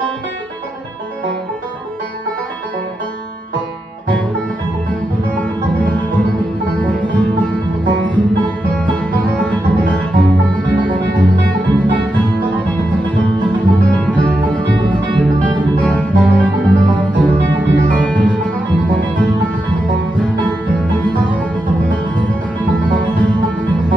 Hi,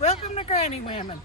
welcome to Granny Women.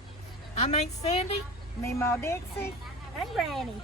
I'm Aunt Cindy, Memaw Dixie, and Granny.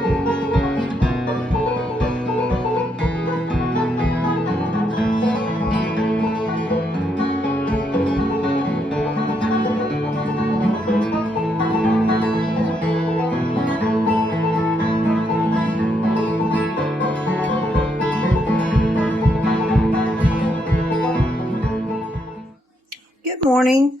Good morning.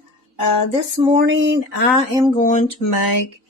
This morning I am going to make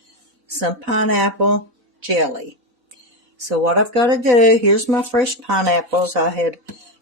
some pineapple jelly. So what I've got to do, here's my fresh pineapples. I had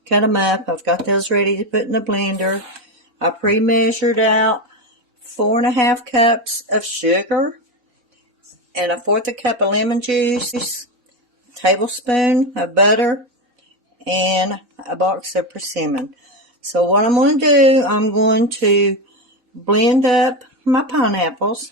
cut them up. I've got those ready to put in the blender. I pre-measured out 4.5 cups of sugar and 1/4 cup of lemon juice, a tablespoon of butter, and a box of persimmon. So what I'm going to do, I'm going to blend up my pineapples,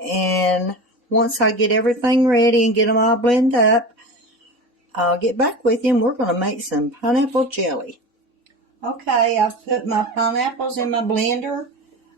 and once I get everything ready and get them all blended up, I'll get back with you and we're going to make some pineapple jelly. Okay, I've put my pineapples in my blender.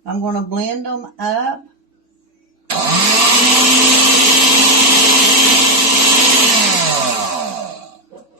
I'm going to blend them up.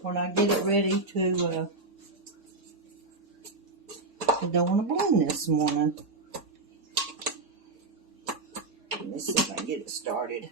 When I get it ready to I don't want to blend this morning. Let me see if I can get it started.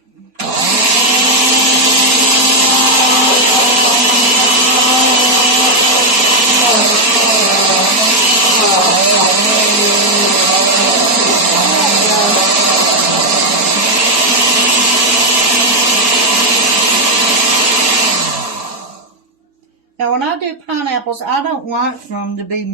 Now when I do pineapples, I don't like them to be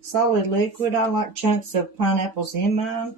solid liquid. I like chunks of pineapples in mine.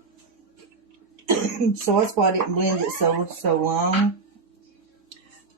So that's why I didn't blend it so long.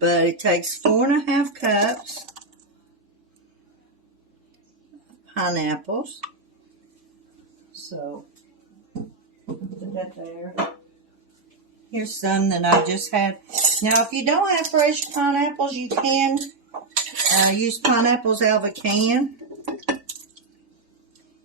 But it takes 4.5 cups of pineapples. So put that there. Here's some that I just had. Now if you don't have fresh pineapples, you can use pineapples out of a can.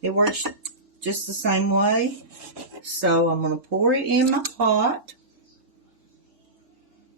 It works just the same way. So I'm going to pour it in my pot.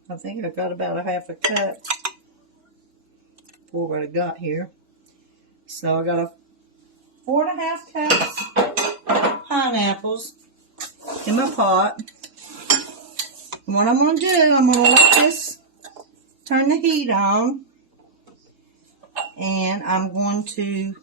I think I got about 1/2 cup for what I got here. So I got 4.5 cups of pineapples in my pot. And what I'm going to do, I'm going to let this turn the heat on. And I'm going to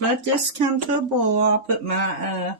let this come to a boil. I'll put my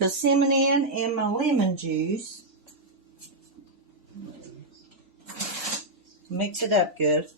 persimmon in and my lemon juice. Mix it up good.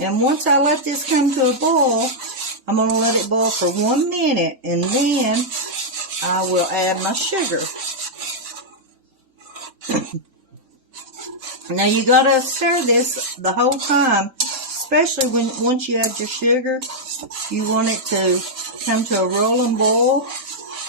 And once I let this come to a boil, I'm going to let it boil for 1 minute, and then I will add my sugar. Now you got to stir this the whole time, especially once you add your sugar. You want it to come to a rolling boil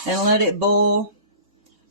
and let it boil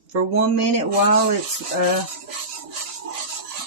for 1 minute while it's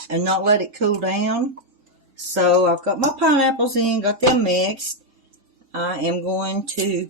and not let it cool down. So I've got my pineapples in, got them mixed. I am going to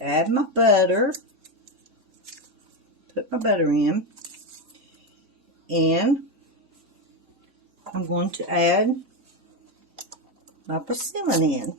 add my butter. Put my butter in. And I'm going to add my persimmon in.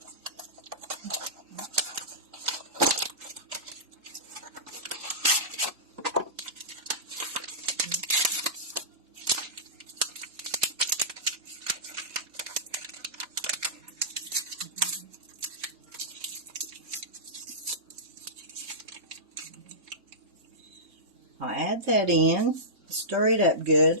I'll add that in, stir it up good.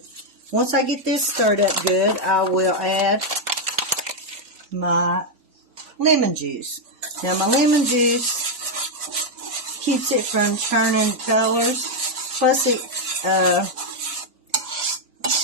Once I get this stirred up good, I will add my lemon juice. Now my lemon juice keeps it from turning colors. Plus it,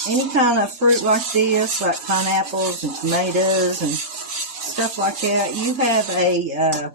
any kind of fruit like this, like pineapples and tomatoes and stuff like that, you have a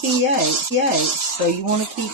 pH, so you want to keep,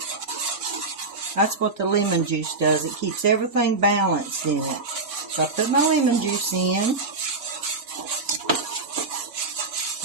that's what the lemon juice does. It keeps everything balanced in it. So I put my lemon juice in.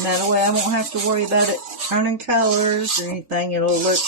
That way I won't have to worry about it turning colors or anything. It'll look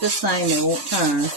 the same. It won't turn.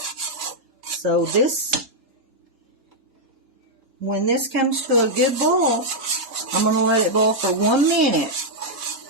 So this, when this comes to a good boil, I'm going to let it boil for 1 minute.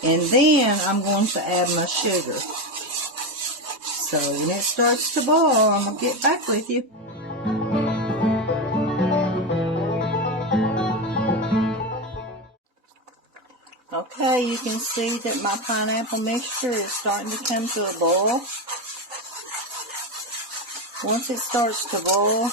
And then I'm going to add my sugar. So when it starts to boil, I'm going to get back with you. Okay, you can see that my pineapple mixture is starting to come to a boil. Once it starts to boil,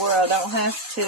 where I don't have to,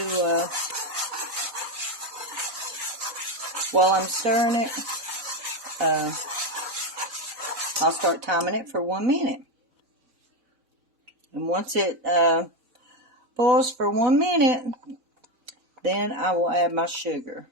while I'm stirring it, I'll start timing it for 1 minute. And once it boils for 1 minute, then I will add my sugar.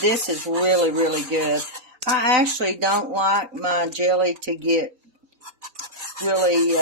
This is really, really good. I actually don't like my jelly to get really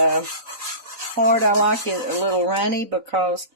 hard. I like it a little runny because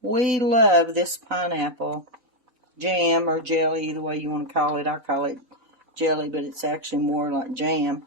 we love this pineapple jam or jelly, either way you want to call it. I call it jelly, but it's actually more like jam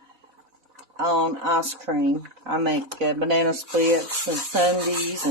on ice cream. I make banana splits and sundaes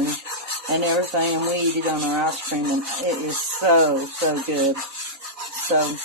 and everything, and we eat it on our ice cream, and it is so, so good. So,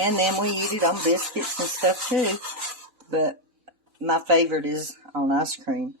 and then we eat it on biscuits and stuff too, but my favorite is on ice cream.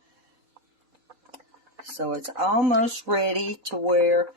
So it's almost ready to where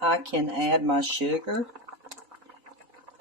I can add my sugar.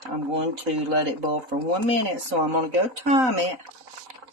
I'm going to let it boil for 1 minute, so I'm going to go time it.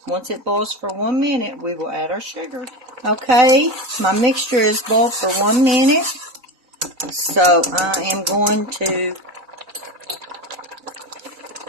Once it boils for 1 minute, we will add our sugar. Okay, my mixture is boiled for 1 minute, so I am going to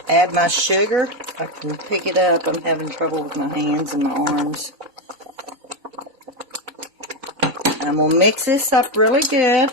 add my sugar. If I can pick it up, I'm having trouble with my hands and my arms. I'm going to mix this up really good.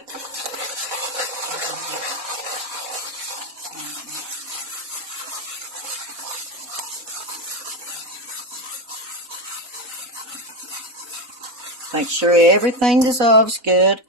Make sure everything dissolves good.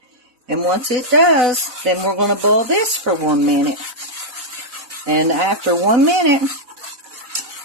And once it does, then we're going to boil this for 1 minute. And after 1 minute,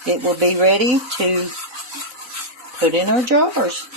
it will be ready to put in our jars.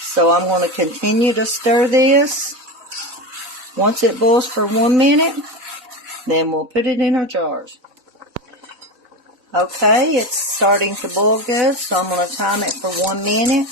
So I'm going to continue to stir this. Once it boils for 1 minute, then we'll put it in our jars. Okay, it's starting to boil good, so I'm going to time it for 1 minute.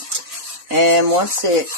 And once it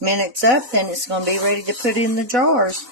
minute's up, then it's going to be ready to put in the jars.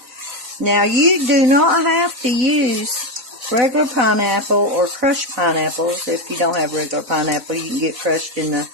Now, you do not have to use regular pineapple or crushed pineapples. If you don't have regular pineapple, you can get crushed in the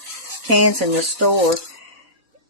cans in the store.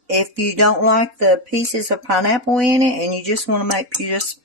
If you don't like the pieces of pineapple in it and you just want to make just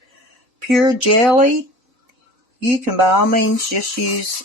pure jelly, you can by all means just use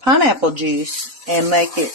pineapple juice and make it,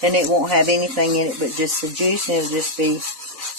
and it won't have anything in it but just the juice, and it'll just be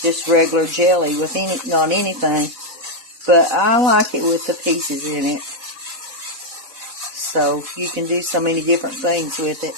just regular jelly with not anything. But I like it with the pieces in it. So you can do so many different things with it.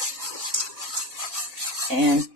And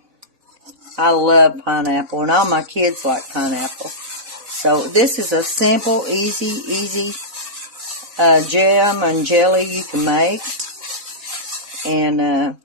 I love pineapple, and all my kids like pineapple. So this is a simple, easy jam and jelly you can make. And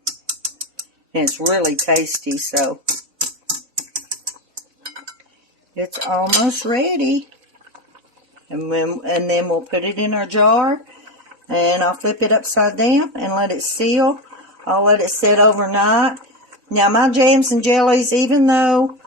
it's really tasty, so it's almost ready. And then we'll put it in our jar, and I'll flip it upside down and let it seal. I'll let it sit overnight. Now my jams and jellies, even though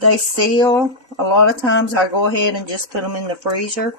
they seal, a lot of times I go ahead and just put them in the freezer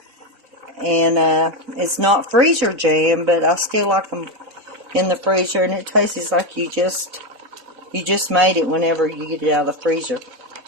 And it's not freezer jam, but I still like them in the freezer, and it tastes like you just made it whenever you get it out of the freezer.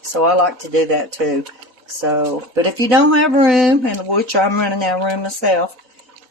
So I like to do that too. So, but if you don't have room, and which I'm running out of room myself,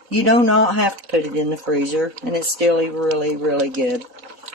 you do not have to put it in the freezer, and it's still really, really good.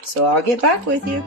So I'll get back with you.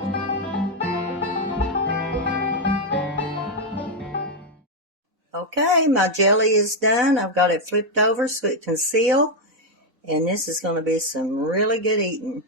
Okay, my jelly is done. I've got it flipped over so it can seal, and this is going to be some really good eating.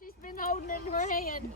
She's been holding it in her hand.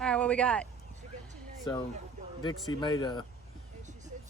All right, what we got? So Dixie made a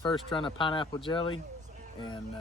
first run of pineapple jelly, and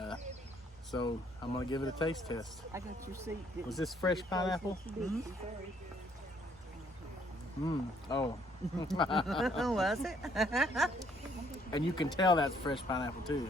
so I'm gonna give it a taste test. I got your seat. Was this fresh pineapple? Oh. Was it? And you can tell that's fresh pineapple too.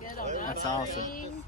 That's awesome.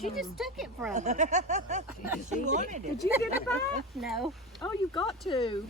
She just took it from her. She wanted it. Did you get a bite? No. Oh, you got to.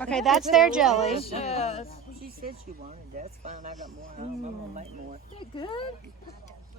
Okay, that's their jelly. She said she wanted it. That's fine. I got more. I'm gonna make more. Is that good?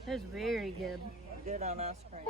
That's very good. Good on ice cream.